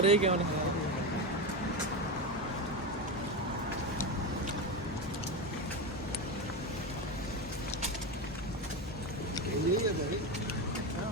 मरे क्या होने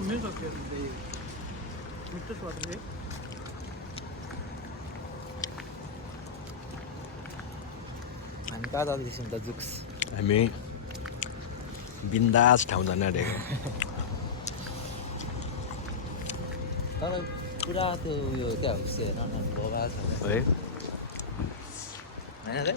मिल सकते हैं मित्र स्वाद है हामी कहाँ जाँदैछौँ त जुक्स हामी बिन्दास ठाउँ जान आँटेको तर पुरा त्यो उयो क्या उयो हेर न भोगा छ है होइन रे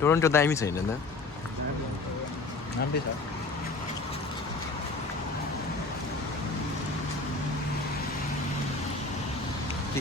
टोरन्टो दामी छैन त राम्रै छ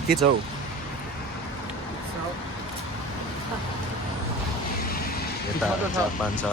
के छ हौ यता जापान छ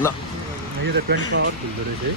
ल यो त 24 आवर खुल्दो रहेछ है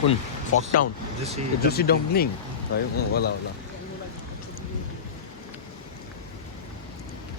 कुन फकटाउन जुसी डम्पलिङ है होला होला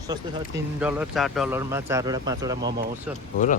सस्तो छ $3 $4 4वटा 5वटा मोमो आउँछ हो र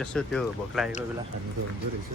यसो त्यो भोक लागेको बेला खानुको हुँदो रहेछ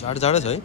जाडो जाडो छ है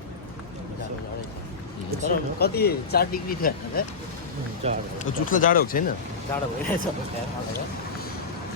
तर कति 4 डिग्री थियो होइन जुसलाई जाडो भएको छैन जाडो भइरहेछ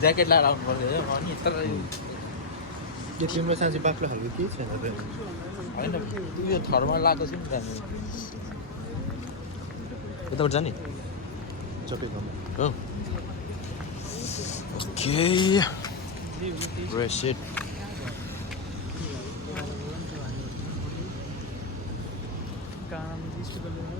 ज्याकेट लगाएर आउनु पर्दैन अनि तर यो तिम्रो साँच्ची बाक्लो खालको के छैन होइन यो थर्मल लगाएको छु नि त यताबाट जाने चपेको हो ओके रेसिट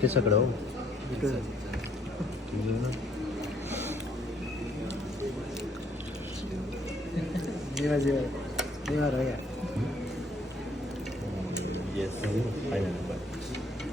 त्यसो हो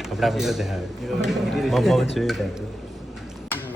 कपडा मात्रै देखायो म पाउँछु यो टाइपको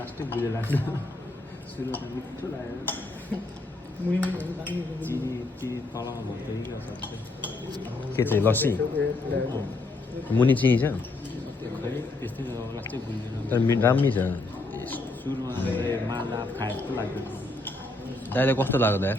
लास्टै बुझे लाग्छ सुरु त मिठो लाग्यो चिनी तलमा भर्दै के चाहिँ लस्सी मुनि चिनी छ त्यस्तै लास्टै बुझ्दैन तर दामी छ सुरुमा माला खाए जस्तो लाग्दैन दाइले कस्तो लाग्यो दाइ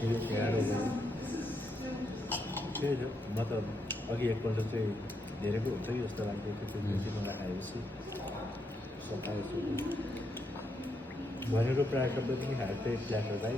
ठिकै छ गाह्रो भयो ठिकै छ म त अघि एकपल्ट चाहिँ धेरै पो हुन्छ कि जस्तो लाग्यो त्यो चिनीमा खाएपछि सताएछु भनेको प्रायः सबै पनि खाएर चाहिँ प्ल्याटरलाई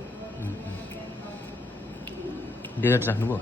डेजर्ट राख्नुभयो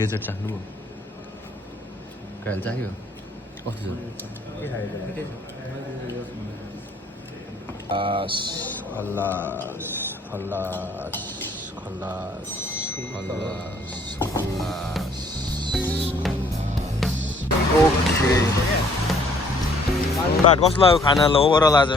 डेजर्ट राख्नुभयो कहिले चाहियो कस्तो के खाएर खलास खलास खलास खलास खलास खलास ओके बाट कस्तो लाग्यो खाना ल ओभरअल आज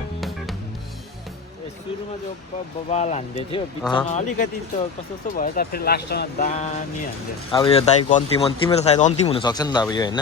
सुरुमा जो बबाल हान्दै थियो बिचमा अलिकति त कस्तो भयो त फेरि लास्टमा दामी हान्थ्यो अब यो दाइको अन्तिम तिम्रो सायद अन्तिम हुनसक्छ नि त अब यो होइन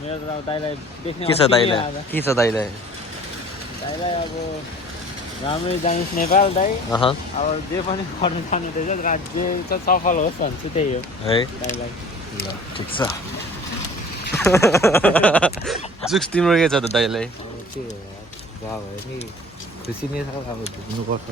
मेरो त अब दाइलाई देख्ने के छ दाइलाई के छ दाइलाई दाइलाई अब राम्रै जाइस् नेपाल दाइ अब जे पनि गर्नु पर्ने रहेछ जे चाहिँ सफल होस् भन्छु त्यही हो है दाइलाई ल ठिक छ जुक्स तिम्रो के छ त दाइलाई के जहाँ भयो नि खुसी नै छ अब झुक्नुपर्छ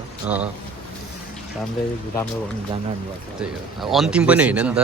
राम्रै राम्रो गर्नु जानुपर्छ त्यही हो अब अन्तिम पनि होइन नि त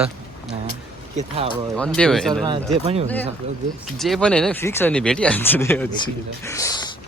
के थाहा अब अन्त्य होइन जे पनि हुनसक्छ जे पनि होइन फिक्स हो नि भेटिहाल्छ त्यो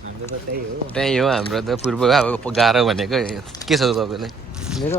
हाम्रो त त्यही हो त्यही हो हाम्रो त पूर्व अब गाह्रो भनेको के छ त तपाईँलाई मेरो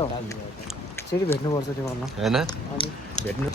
फेरि भेट्नुपर्छ त्यो गर्न होइन अनि भेट्नु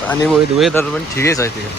पानी भयो वेदर पनि ठिकै छ त्यो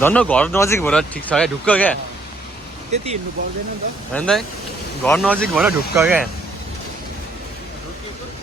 झन् घर नजिक भएर ठिक छ क्या ढुक्क क्या त्यति हिँड्नु पर्दैन नि त होइन त घर नजिक भएर ढुक्क क्या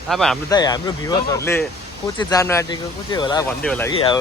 अब हाम्रो दाइ हाम्रो भ्युवर्सहरूले को चाहिँ जानु आँटेको को चाहिँ होला भन्दै होला कि अब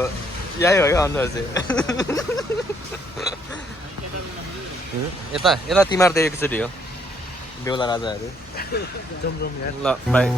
यही हो क्या अनुहार चाहिँ यता यता तिमीहरू त एकचोटि हो बेहुला राजाहरू जम जम यार ल बाई